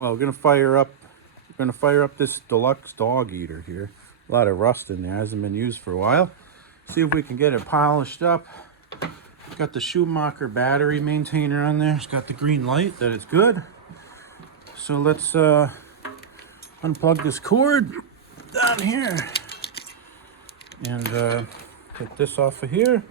Well, we're gonna fire up this Deluxe dog eater here. A lot of rust in there, hasn't been used for a while. See if we can get it polished up. Got the Schumacher battery maintainer on there. It's got the green light that it's good. So let's unplug this cord down here and take this off of here.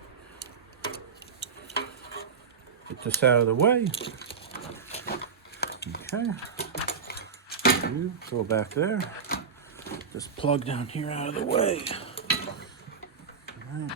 Get this out of the way. Okay. Go back there. This plug down here out of the way. All right.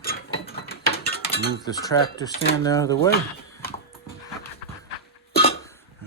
Move this tractor stand out of the way. All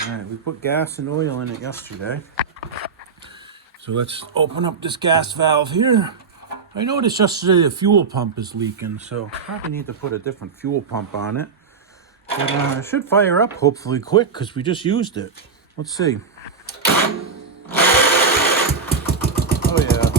right, we put gas and oil in it yesterday. So let's open up this gas valve here. I noticed yesterday the fuel pump is leaking, so probably need to put a different fuel pump on it. But it should fire up hopefully quick because we just used it. Let's see. Oh yeah.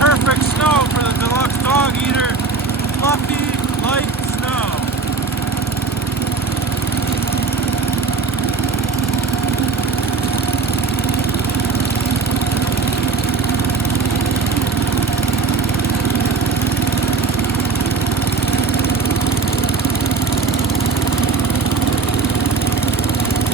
Perfect snow for the Deluxe dog eater. Fluffy, light snow.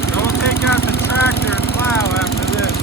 So we'll take out the tractor and plow after this.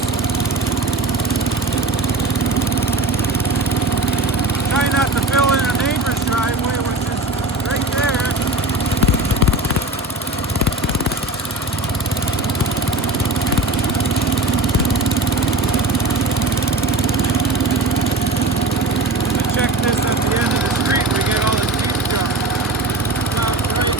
Try not to fill in a neighbor's driveway, which is right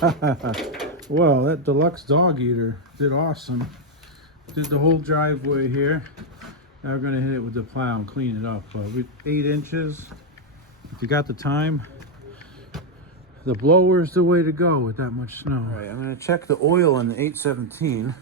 Well, that Deluxe dog eater did awesome. Did the whole driveway here. Now we're gonna hit it with the plow and clean it up. With 8 inches, if you got the time, the blower's the way to go with that much snow. All right, I'm gonna check the oil on the 817.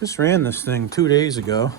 Just ran this thing 2 days ago.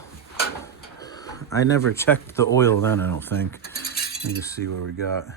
I never checked the oil then, I don't think. Let me just see what we got.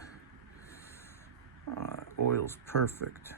Oil's perfect.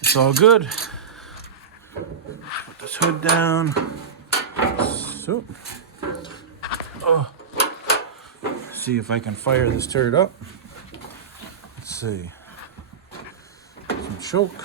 It's all good. Put this hood down. So, see if I can fire this turd up. Let's see. Some choke.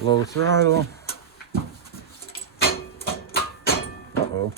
Low throttle. Uh-oh.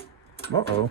Uh-oh.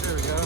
There we go.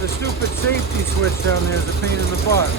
The stupid safety switch down there is a pain in the butt.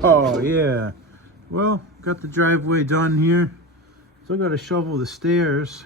Oh yeah, well, got the driveway done here. Still got to shovel the stairs,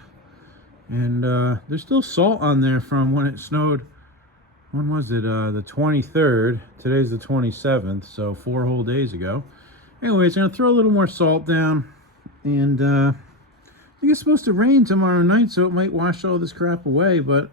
and there's still salt on there from when it snowed. When was it? The 23rd. Today's the 27th, so 4 whole days ago. Anyways, I'm gonna throw a little more salt down, and I think it's supposed to rain tomorrow night, so it might wash all this crap away, but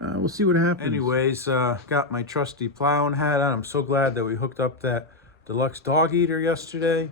we'll see what happens. Anyways, got my trusty plowing hat on. I'm so glad that we hooked up that Deluxe dog eater yesterday,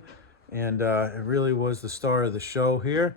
and it really was the star of the show here.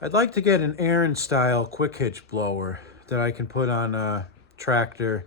I'd like to get an Aaron style quick hitch blower that I can put on a tractor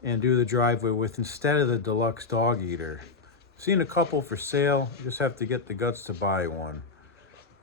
and do the driveway with instead of the Deluxe dog eater. Seen a couple for sale, you just have to get the guts to buy one.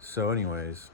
So anyways,